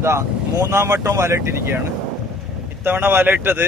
ഇതാ 3-ാം വട്ടവും വലയിട്ടിരിക്കുകയാണ്. ഇത്തവണ വലയിട്ടത്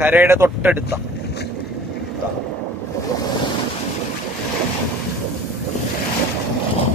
കരയുടെ തൊട്ടടുത്ത.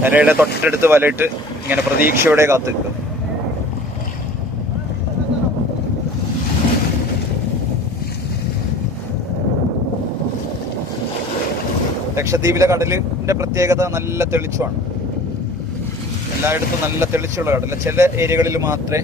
കരയുടെ തൊട്ടടുത്ത് വലയിട്ട് ഇങ്ങനെ പ്രതീക്ഷയോടെ കാത്തു നിൽക്കും. ലക്ഷദ്വീപിലെ കടലിന്റെ പ്രത്യേകത നല്ല തെളിച്ചമാണ്. എല്ലായിടത്തും നല്ല തെളിച്ചുള്ള കടൽ. ചില ഏരിയകളിൽ മാത്രമേ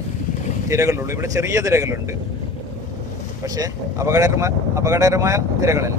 തിരകളുള്ളൂ. ഇവിടെ ചെറിയ തിരകളുണ്ട്, പക്ഷെ അപകടകരമായ തിരകളല്ല.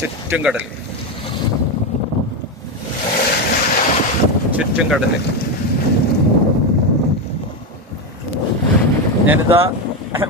ചുറ്റും കടൽ, ചുറ്റും കടൽ. ഞാനിതാ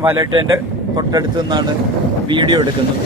വലയിട്ടതിൻ്റെ തൊട്ടടുത്ത് നിന്നാണ് വീഡിയോ എടുക്കുന്നത്.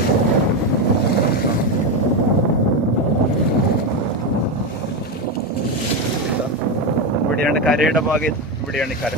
ഇവിടെയാണ് കരയുടെ ഭാഗം, ഇവിടെയാണ് ഈ കര.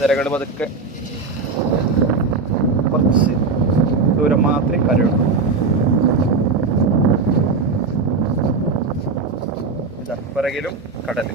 തിരകൾ പതുക്കെ കുറച്ച് ദൂരം മാത്രമേ കരയുള്ളൂ. പിറകിലും കടൽ,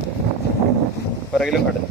പിറകിലും കടൽ.